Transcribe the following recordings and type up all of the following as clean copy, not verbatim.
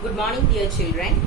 Good morning, dear children.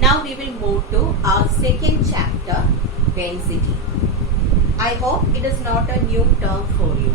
Now we will move to our second chapter, density. I hope it is not a new term for you.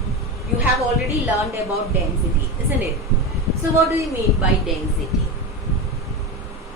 You have already learned about density, isn't it? So what do you mean by density?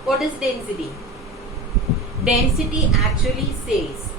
What is density? Density actually says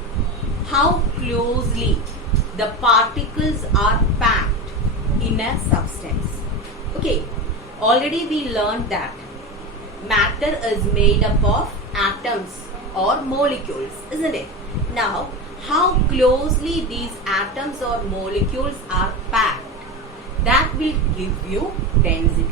how closely the particles are packed in a substance. Okay, already we learned that matter is made up of atoms or molecules, isn't it? Now, how closely these atoms or molecules are packed, that will give you density.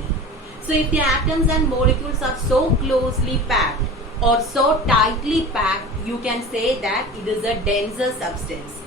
So, if the atoms and molecules are so closely packed or so tightly packed, you can say that it is a denser substance.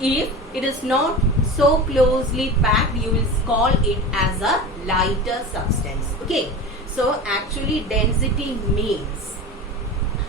If it is not so closely packed, you will call it as a lighter substance. Okay. So actually density means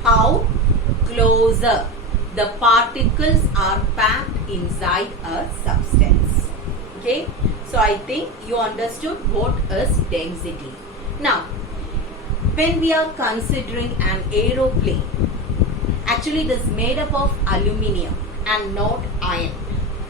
how closer the particles are packed inside a substance. Okay. So I think you understood what is density. Now, when we are considering an aeroplane, actually it is made up of aluminium and not iron.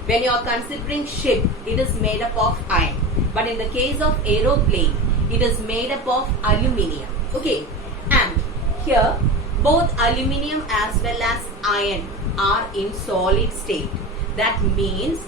When you are considering ship, it is made up of iron. But in the case of aeroplane, it is made up of aluminium. Okay, and here both aluminium as well as iron are in solid state. That means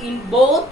in both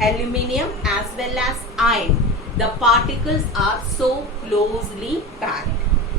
aluminium as well as iron, the particles are so closely packed,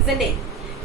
isn't it?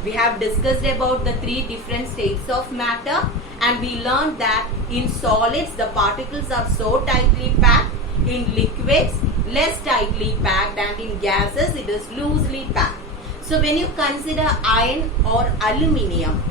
We have discussed about the three different states of matter, and we learned that in solids the particles are so tightly packed, in liquids less tightly packed, and in gases it is loosely packed. So when you consider iron or aluminium,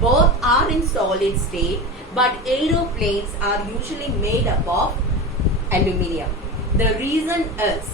both are in solid state, but aeroplanes are usually made up of aluminium. The reason is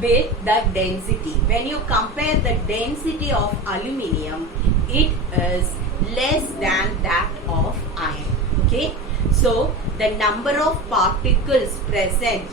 with the density. When you compare the density of aluminium, it is less than that of iron. Okay, so the number of particles present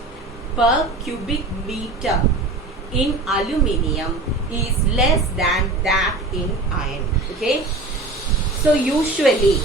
per cubic meter in aluminium is less than that in iron. Okay, so usually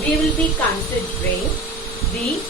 we will be considering the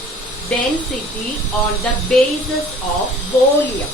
density on the basis of volume.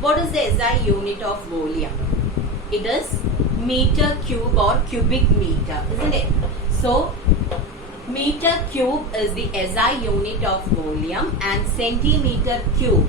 What is the SI unit of volume? It is meter cube or cubic meter, isn't it? So meter cube is the SI unit of volume and centimeter cube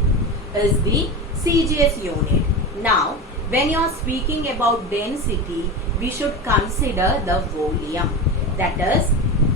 is the CGS unit. Now, when you are speaking about density, we should consider the volume. That is,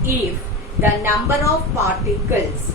if the number of particles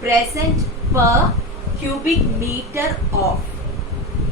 present per cubic meter of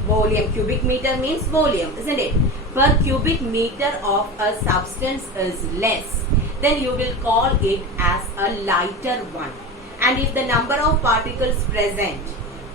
volume, cubic meter means volume, isn't it? Per cubic meter of a substance is less, then you will call it as a lighter one. And if the number of particles present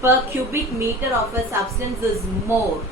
per cubic meter of a substance is more,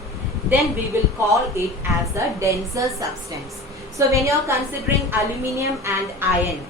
then we will call it as a denser substance. So when you are considering aluminium and iron,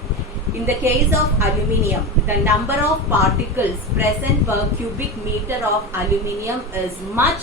in the case of aluminium, the number of particles present per cubic meter of aluminium is much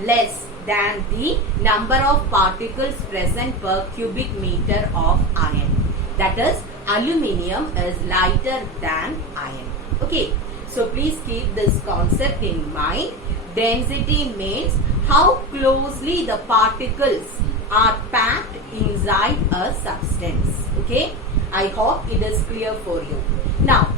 less than the number of particles present per cubic meter of iron. That is, aluminium is lighter than iron. Okay, so please keep this concept in mind. Density means how closely the particles are packed inside a substance. Okay, I hope it is clear for you. Now,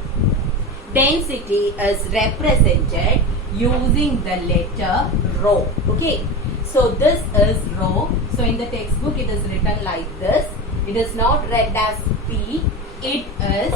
density is represented using the letter rho. Okay, so this is rho. So in the textbook it is written like this. It is not read as P. It is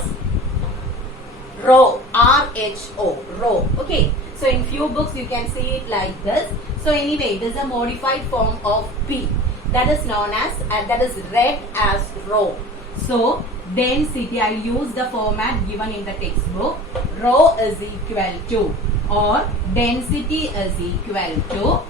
rho. R-H-O. Rho. Okay. So in few books you can see it like this. So anyway, it is a modified form of P. That is known as, that is read as rho. So density, I use the format given in the textbook. Rho is equal to, or density is equal to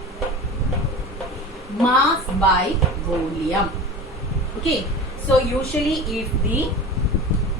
mass by volume. Okay, so usually if the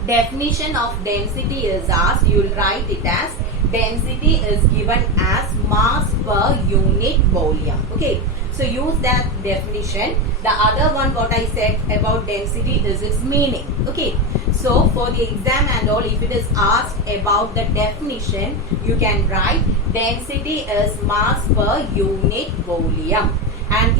definition of density is asked, you will write it as density is given as mass per unit volume. Okay, so use that definition. The other one what I said about density is its meaning. Okay, so for the exam and all, if it is asked about the definition, you can write density is mass per unit volume, and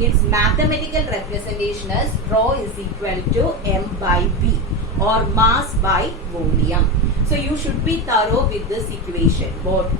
its mathematical representation is rho is equal to m by v, or mass by volume. So you should be thorough with this equation. Both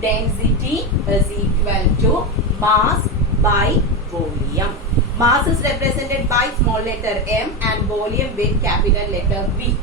density is equal to mass by volume. Mass is represented by small letter m and volume with capital letter V.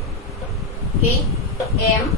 Okay, m,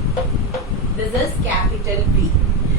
this is capital V.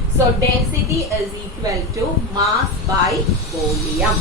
So density is equal to mass by volume.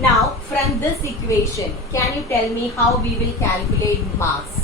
Now from this equation, can you tell me how we will calculate mass?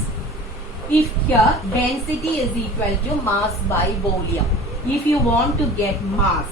If here density is equal to mass by volume, if you want to get mass,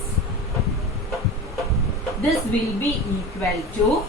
this will be equal to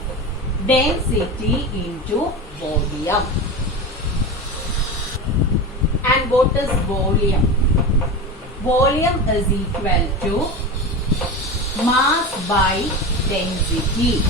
density into volume. And what is volume? Volume is equal to mass by density.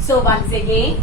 So once again,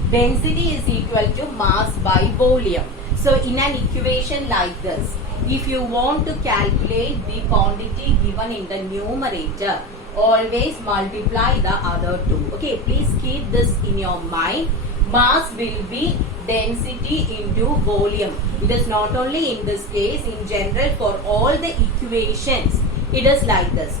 density is equal to mass by volume. So in an equation like this, if you want to calculate the quantity given in the numerator, always multiply the other two. Okay, please keep this in your mind. Mass will be density into volume. It is not only in this case, in general for all the equations, it is like this.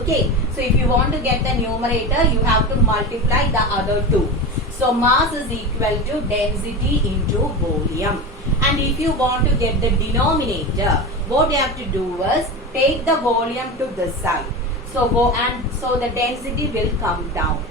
Okay, so if you want to get the numerator, you have to multiply the other two. So mass is equal to density into volume. And if you want to get the denominator, what you have to do is take the volume to this side. So the density will come down.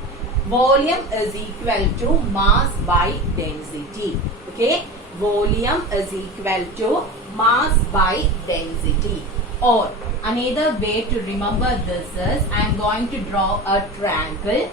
Volume is equal to mass by density. Okay, volume is equal to mass by density. Or another way to remember this is, I am going to draw a triangle.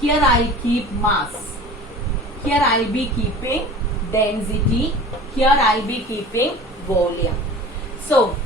Here I will keep mass. Here I will be keeping density. Here I will be keeping volume. So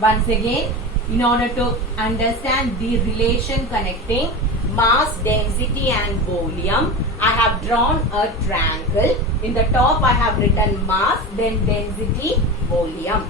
once again, in order to understand the relation connecting mass, density and volume, I have drawn a triangle. In the top I have written mass, then density, volume.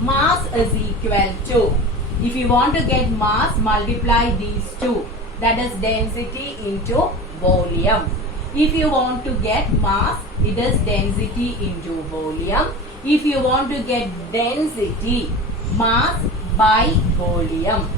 Mass is equal to, if you want to get mass, multiply these two. That is density into volume. If you want to get mass, it is density into volume. If you want to get density, mass by volume.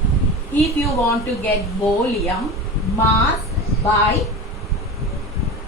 If you want to get volume, mass by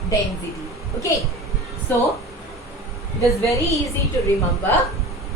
density. Okay, so it is very easy to remember.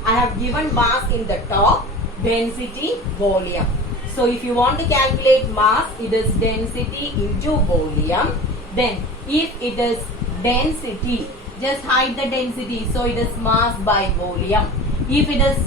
I have given mass in the top, density, volume. So if you want to calculate mass, it is density into volume. Then if it is density, just hide the density. So it is mass by volume. If it is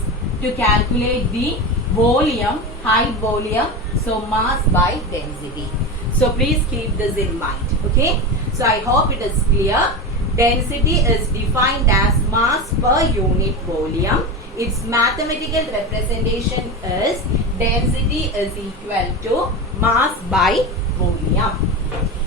to calculate the volume, hide volume. So mass by density. So please keep this in mind. Okay. So I hope it is clear. Density is defined as mass per unit volume. Its mathematical representation is density is equal to mass by volume.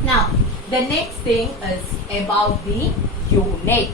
Now, the next thing is about the unit.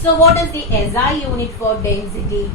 So, what is the SI unit for density?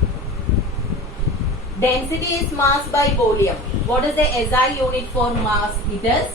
Density is mass by volume. What is the SI unit for mass? It is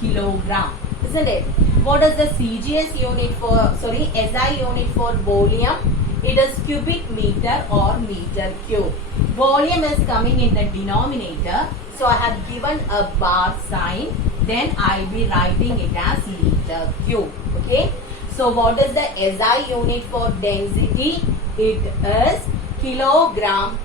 kilogram, isn't it? What is the CGS unit for, SI unit for volume? It is cubic meter or meter cube. Volume is coming in the denominator. So I have given a bar sign. Then I will be writing it as meter cube. Okay. So what is the SI unit for density? It is kilogram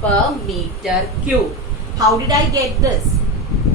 per meter cube. How did I get this?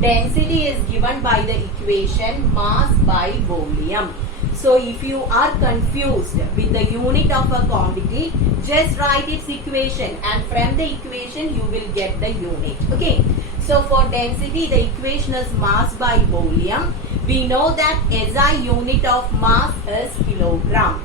Density is given by the equation mass by volume. So if you are confused with the unit of a quantity, just write its equation, and from the equation you will get the unit. Okay. So for density, the equation is mass by volume. We know that SI unit of mass is kilogram.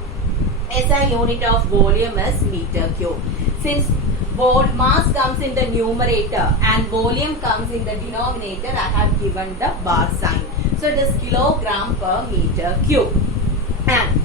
SI unit of volume is meter cube. Since mass comes in the numerator and volume comes in the denominator, I have given the bar sign. So it is kilogram per meter cube. And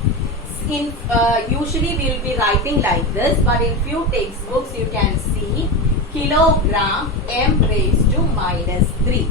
usually we will be writing like this, but in few textbooks you can see kilogram m raised to minus 3.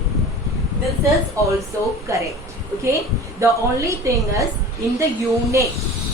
This is also correct. Okay. The only thing is in the unit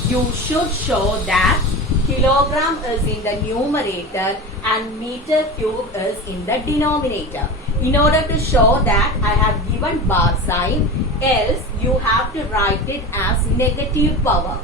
you should show that kilogram is in the numerator and meter cube is in the denominator. In order to show that, I have given bar sign, else you have to write it as negative power.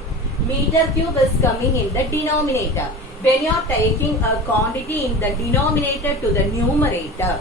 Meter cube is coming in the denominator. When you are taking a quantity in the denominator to the numerator,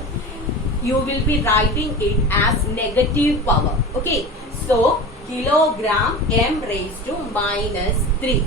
you will be writing it as negative power. Okay. So, kilogram m raised to minus 3.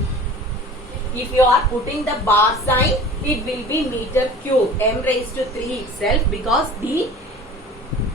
If you are putting the bar sign, it will be meter cube m raised to 3 itself, because the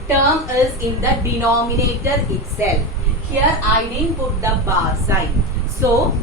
term is in the denominator itself. Here I didn't put the bar sign. So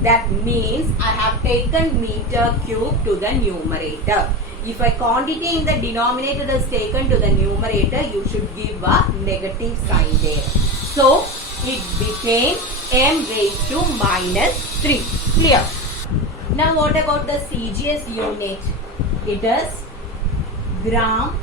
that means I have taken meter cube to the numerator. If a quantity in the denominator is taken to the numerator, you should give a negative sign there. So it became m raised to minus 3. Clear? Now what about the CGS unit? It is gram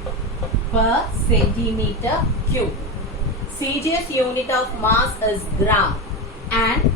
per centimeter cube. CGS unit of mass is gram and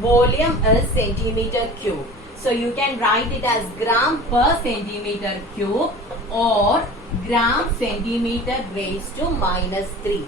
volume is centimeter cube. So you can write it as gram per centimeter cube or gram centimeter raised to minus 3.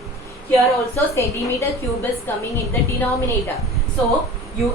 Here also centimeter cube is coming in the denominator. So you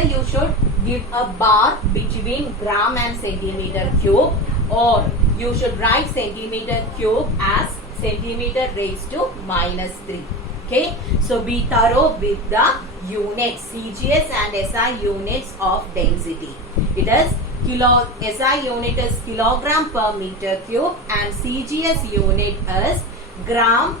should give a bar between gram and centimeter cube, or you should write centimeter cube as centimeter raised to minus 3. Okay. So be thorough with the units, CGS and SI units of density. It is SI unit is kilogram per meter cube and CGS unit is gram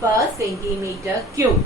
per centimeter cube.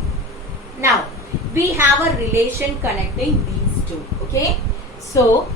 Now we have a relation connecting these two. Okay. So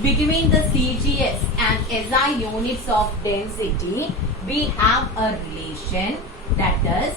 between the CGS and SI units of density, we have a relation, that is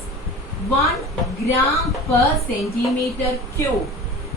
1 gram per centimeter cube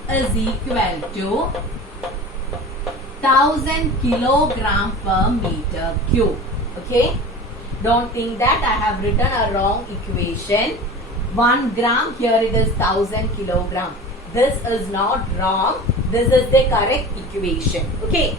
is equal to 1000 kilogram per meter cube. Okay. Don't think that I have written a wrong equation. 1 gram, here it is 1000 kilogram. This is not wrong. This is the correct equation. Okay.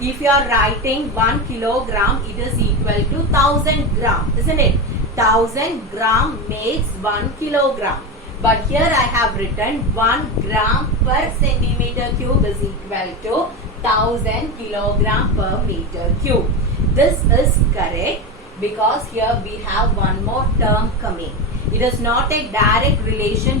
If you are writing 1 kilogram, it is equal to 1000 gram, isn't it? 1000 gram makes 1 kilogram. But here I have written 1 gram per centimeter cube is equal to 1000 kilogram per meter cube. This is correct because here we have one more term coming. It is not a direct relation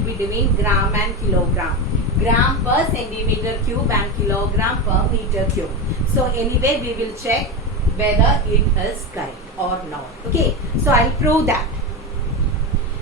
between gram and kilogram. Gram per centimeter cube and kilogram per meter cube. So anyway, we will check whether it is correct or not. Okay. So I'll prove that.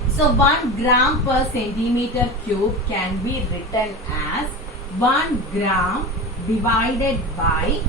So 1 gram per centimeter cube can be written as 1 gram divided by,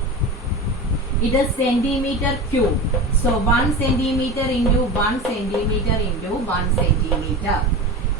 it is centimeter cube. So 1 centimeter into 1 centimeter into 1 centimeter.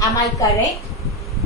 Am I correct?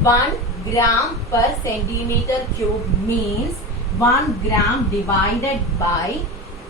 1 gram per centimeter cube means 1 gram divided by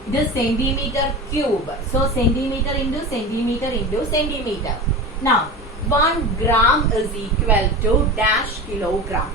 the centimeter cube. So centimeter into centimeter into centimeter. Now 1 gram is equal to dash kilogram.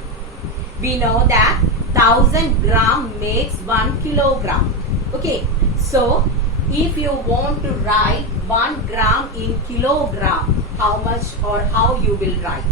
We know that 1000 gram makes 1 kilogram. Okay. So if you want to write 1 gram in kilogram, how much or how you will write?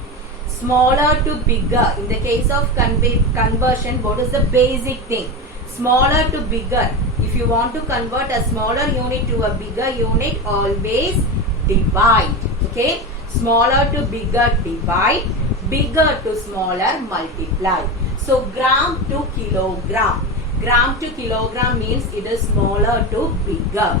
Smaller to bigger. In the case of conversion, what is the basic thing? Smaller to bigger. If you want to convert a smaller unit to a bigger unit, always divide. Okay. Smaller to bigger, divide. Bigger to smaller, multiply. So gram to kilogram. Gram to kilogram means it is smaller to bigger.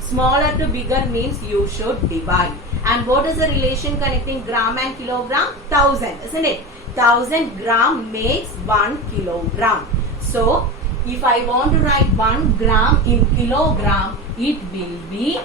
Smaller to bigger means you should divide. And what is the relation connecting gram and kilogram? 1000, isn't it? 1000 gram makes 1 kilogram. So if I want to write 1 gram in kilogram, it will be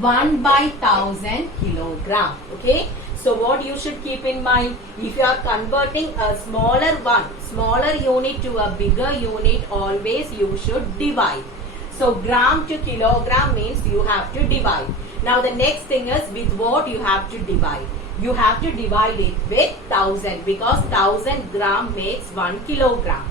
1 by 1000 kilogram. Okay. So what you should keep in mind, if you are converting a smaller unit to a bigger unit, always you should divide. So gram to kilogram means you have to divide. Now the next thing is with what you have to divide. You have to divide it with 1000 because 1000 gram makes 1 kilogram.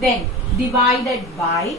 Then divided by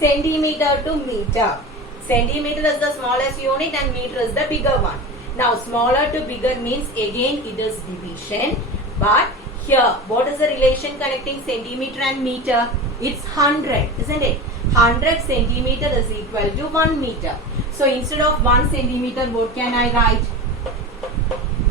centimeter to meter. Centimeter is the smallest unit and meter is the bigger one. Now smaller to bigger means again it is division. But here what is the relation connecting centimeter and meter? It's 100, isn't it? 100 centimeter is equal to 1 meter. So instead of 1 centimeter, what can I write?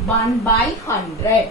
1 by 100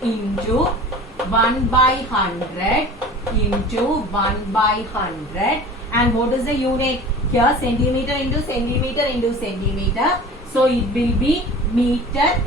into 1 by 100 into 1 by 100. And what is the unit? Here centimeter into centimeter into centimeter. So it will be meter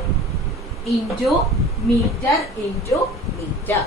into meter into meter.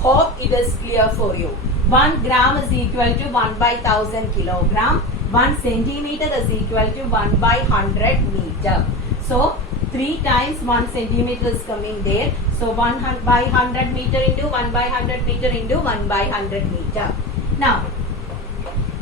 Hope it is clear for you. 1 gram is equal to 1 by 1000 kilogram. 1 centimeter is equal to 1 by 100 meter. So 3 times 1 centimeter is coming there. So 1 by 100 meter into 1 by 100 meter into 1 by 100 meter. Now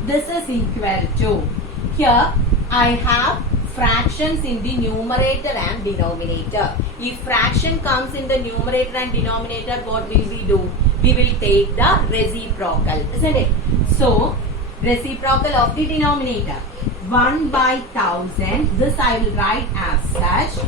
this is equal to, here I have fractions in the numerator and denominator. If fraction comes in the numerator and denominator, what will we do? We will take the reciprocal, isn't it? So reciprocal of the denominator, 1 by 1000, this I will write as such,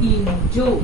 into,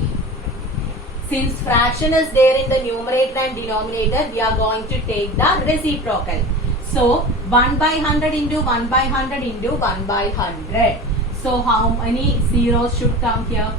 since fraction is there in the numerator and denominator, we are going to take the reciprocal. So 1 by 100 into 1 by 100 into 1 by 100. So how many zeros should come here?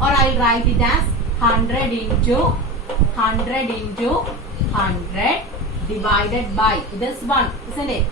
Or I will write it as 100 into 100 into 100 divided by this 1, isn't it?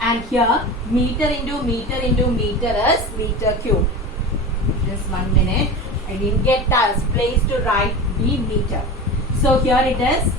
And here meter into meter into meter is meter cube. Just 1 minute. I didn't get a place to write the meter. So here it is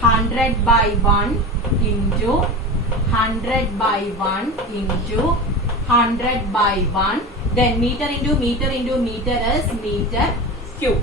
100 by 1 into 100 by 1 into 100 by 1. Then meter into meter into meter is meter cube.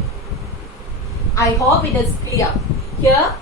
I hope it is clear. Here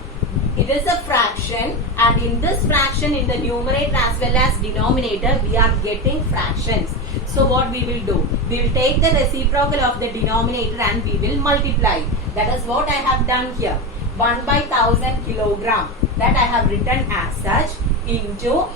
it is a fraction, and in this fraction, in the numerator as well as denominator, we are getting fractions. So what we will do? We will take the reciprocal of the denominator and we will multiply. That is what I have done here. 1 by 1000 kilogram, that I have written as such, into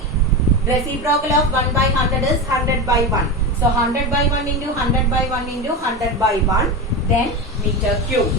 reciprocal of 1 by 100 is 100 by 1. So 100 by 1 into 100 by 1 into 100 by 1, then meter cube.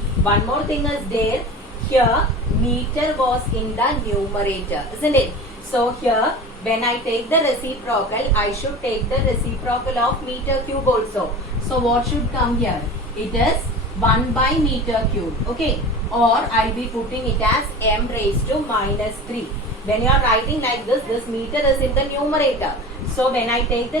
One more thing is there. Here meter was in the numerator, isn't it? So here when I take the reciprocal, I should take the reciprocal of meter cube also. So what should come here? It is 1 by meter cube. Okay. Or I'll be putting it as m raised to minus 3. When you are writing like this, this meter is in the numerator. So when I take the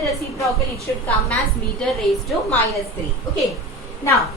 reciprocal, it should come as meter raised to minus 3. Okay. Now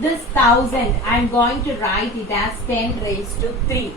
this 1000, I am going to write it as 10 raised to 3.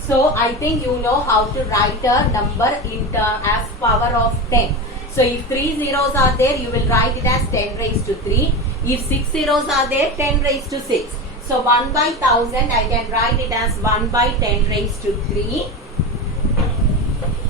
So I think you know how to write a number in as power of 10. So if 3 zeros are there, you will write it as 10 raised to 3. If 6 zeros are there, 10 raised to 6. So 1 by 1000, I can write it as 1 by 10 raised to 3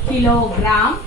kilogram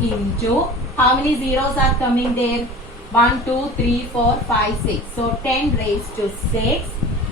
into, how many zeros are coming there? 1, 2, 3, 4, 5, 6. So 10 raised to 6.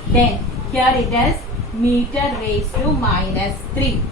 Then here it is meter raised to minus 3.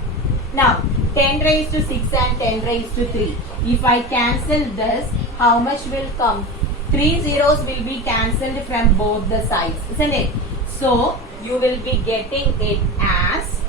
Now 10 raised to 6 and 10 raised to 3. If I cancel this, how much will come? 3 zeros will be cancelled from both the sides, isn't it? So you will be getting it as,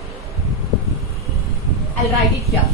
I'll write it here.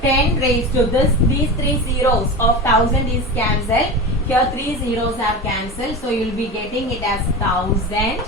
10 raised to this, these 3 zeros of 1000 is cancelled. Here 3 zeros are cancelled. So you will be getting it as 1000.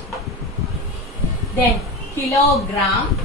Then kilogram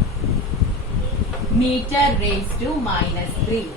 meter raised to minus 3.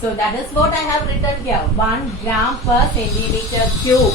So that is what I have written here. 1 gram per centimeter cube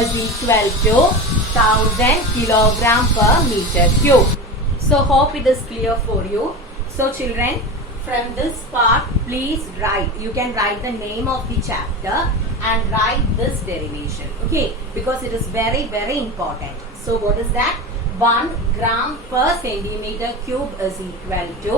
is equal to 1000 kilogram per meter cube. So hope it is clear for you. So children, from this part, please write. You can write the name of the chapter and write this derivation. Okay, because it is very, very important. So what is that? 1 gram per centimeter cube is equal to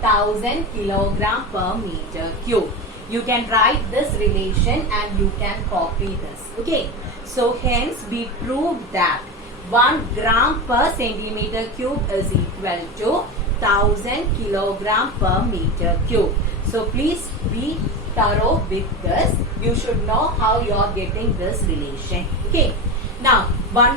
1000 kilogram per meter cube. You can write this relation and you can copy this. Okay, so hence we proved that 1 gram per centimeter cube is equal to 1000 kilogram per meter cube. So please be thorough with this. You should know how you are getting this relation. Okay. Now one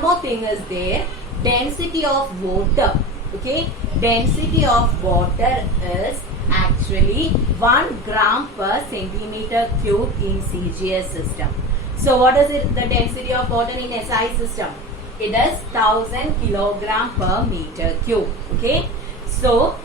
more thing is there. Density of water. Okay. Density of water is actually 1 gram per centimeter cube in CGS system. So what is it? The density of water in SI system? It is 1000 kilogram per meter cube. Okay. So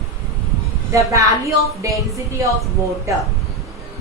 the value of density of water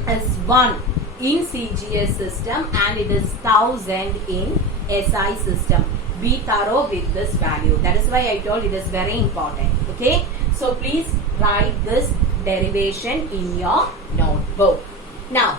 is 1 in CGS system and it is 1000 in SI system. Be thorough with this value. That is why I told it is very important. Okay. So please write this derivation in your notebook. Now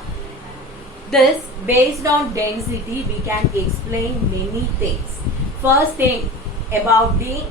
this based on density we can explain many things. First thing about the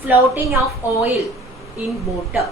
floating of oil in water,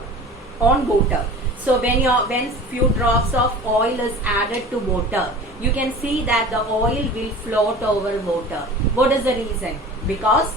on water. So when few drops of oil is added to water, you can see that the oil will float over water. What is the reason? Because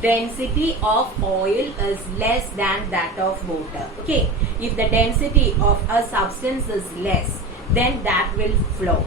density of oil is less than that of water. Okay, if the density of a substance is less, then that will float.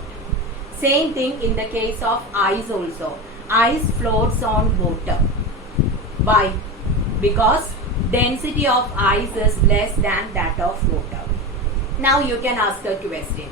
Same thing in the case of ice also. Ice floats on water. Why? Because density of ice is less than that of water. Now you can ask a question.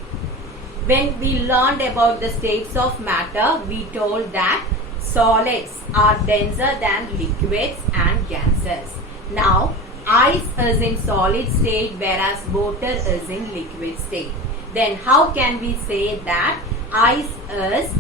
When we learned about the states of matter, we told that solids are denser than liquids and gases. Now ice is in solid state whereas water is in liquid state. Then how can we say that ice is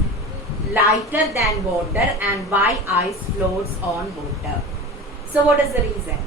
lighter than water and why ice floats on water? So what is the reason?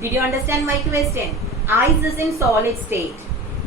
Did you understand my question? Ice is in solid state.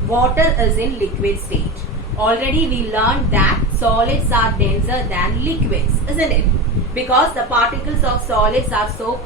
Water is in liquid state. Already we learned that solids are denser than liquids, isn't it? Because the particles of solids are so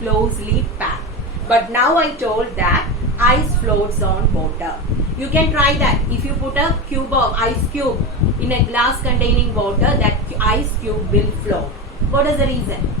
closely packed. But now I told that ice floats on water. You can try that. If you put a cube of ice cube in a glass containing water, that ice cube will float. What is the reason?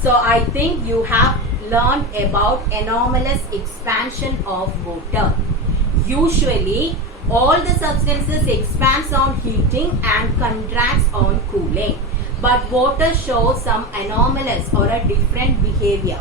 So I think you have learned about anomalous expansion of water. Usually all the substances expands on heating and contracts on cooling. But water shows some anomalous or a different behavior.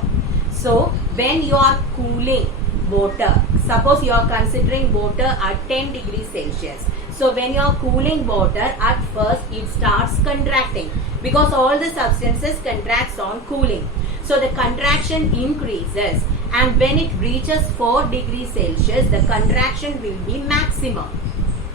So when you are cooling water, suppose you are considering water at 10 degrees Celsius. So when you are cooling water, at first it starts contracting because all the substances contracts on cooling. So the contraction increases and when it reaches 4 degrees Celsius, the contraction will be maximum.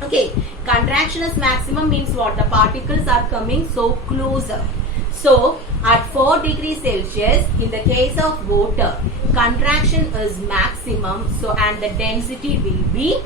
Okay, contraction is maximum means what? The particles are coming so closer. So at 4 degrees Celsius, in the case of water, contraction is maximum, so and the density will be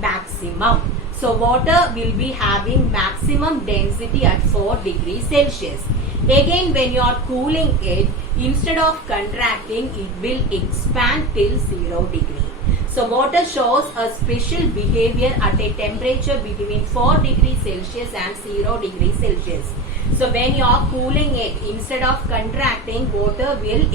maximum. So water will be having maximum density at 4 degrees Celsius. Again, when you are cooling it, instead of contracting, it will expand till 0 degree. So water shows a special behavior at a temperature between 4 degrees Celsius and 0 degrees Celsius. So when you are cooling it, instead of contracting, water will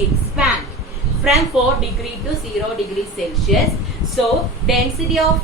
expand from 4 degree to 0 degrees Celsius. So density of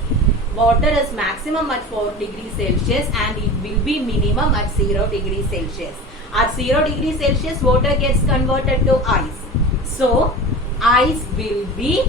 water is maximum at 4 degrees Celsius and it will be minimum at 0 degrees Celsius. At 0 degrees Celsius, water gets converted to ice. So ice will be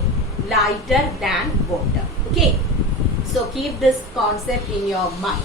lighter than water. Okay. So keep this concept in your mind.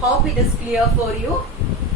Hope it is clear for you.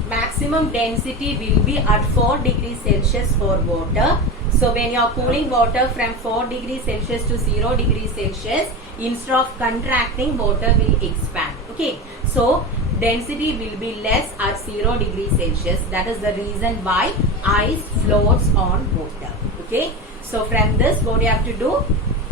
Maximum density will be at 4 degrees Celsius for water. So when you are cooling water from 4 degrees Celsius to 0 degrees Celsius, instead of contracting, water will expand. Okay, so density will be less at 0 degrees Celsius. That is the reason why ice floats on water. Okay, so from this, what you have to do?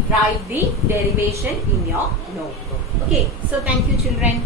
Write the derivation in your notebook. Okay, so thank you children.